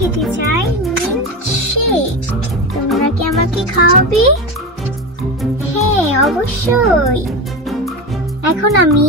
খেতে চাই মিল্কশেক। তোমরা কি আমাকে খাওয়াবে? হ্যাঁ, অবশ্যই। এখন আমি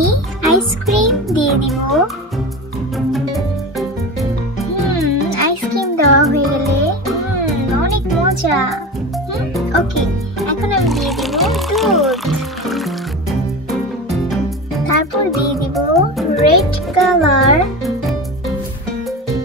আইসক্রিম দিয়ে দিব। আইসক্রিম দেওয়া হয়ে গেলে অনেক মজা। ওকে, এখন আমি দিয়ে দিব দুধ। তারপর দিয়ে দিব রেড কালার,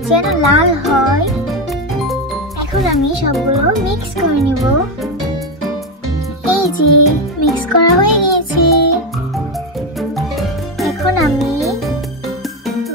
যেন লাল হয়। এখন আমি সবগুলো মিক্স করে নিব। এই যে মিক্স করা হয়ে গিয়েছে। এখন আমি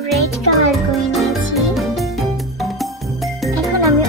রেড কালার করে নিয়েছি। এখন আমি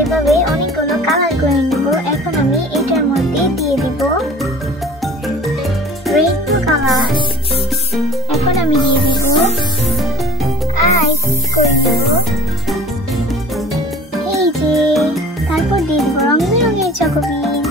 এভাবে অনেকগুলো কালার করে নিব। এখন আমি এটার মধ্যে দিয়ে দিব রেড কালার। এখন আমি দিয়ে দিব আইস করে দিব। এই যে, তারপর দিয়ে দিব রং বেরঙের চকোবিন।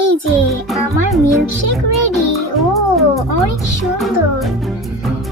এই যে আমার মিল্কশেক রেডি। ও, অনেক সুন্দর।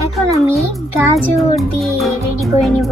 এখন আমি গাজর দিয়ে রেডি করে নিব।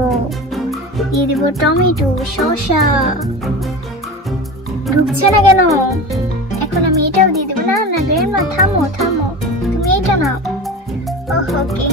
দিয়ে দিব টমেটো, শসা। ঢুকছে না কেন? এখন আমি এটাও দিয়ে দেবো। না না গ্র্যান্ডমা, থামো থামো, তুমি এটা নাও। ওকে,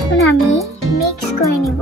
এখন আমি মিক্স করে নিব।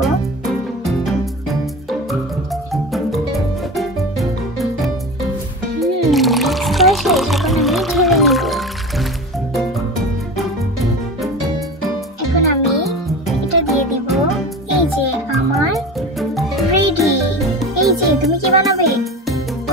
মিক্স করা শেষ। এখন আমি ঢেলে নিব। এখন আমি এটা দিয়ে দিব। এই যে আমার রেডি। এই যে, তুমি কি বানাবে?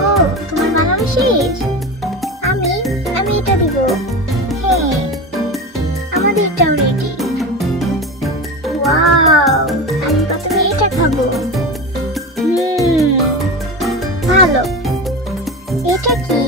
ও, তোমার বানানো শেষ। আমি এটা দিব। হ্যাঁ, আমাদেরটাও রেডি। ওয়াও, আমি প্রথমে এটা খাবো। ভালো। এটা কি?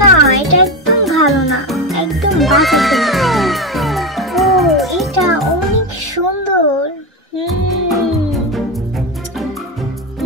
না, এটা একদম ভালো না, একদম বাজে খেতে। ও, এটা অনেক সুন্দর।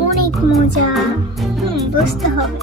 অনেক মজা। বুঝতে হবে।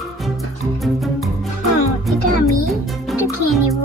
এটা আমি একটু খেয়ে নেব।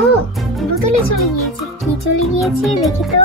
ও, বোতলে চলে গিয়েছে। কি চলে গিয়েছে দেখি তো।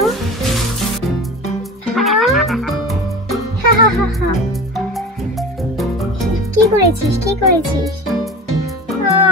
কি করেছিস? কি করেছিস?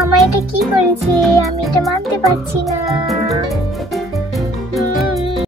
আমার এটা কি করেছে? আমি এটা মানতে পারছি না।